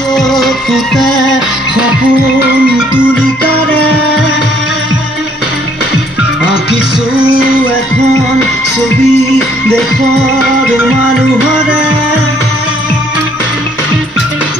চকুতে সপোন তুলিকাৰে আঁকিছো এখন ছবি দেশৰ মানুহৰে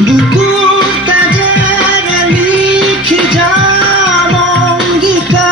বুকুৰ তেজেৰে লিখি যাম অংগীকাৰ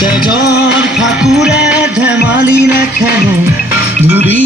তেজৰ ফাকুৰে ধেমালি নেখেনো ধুবি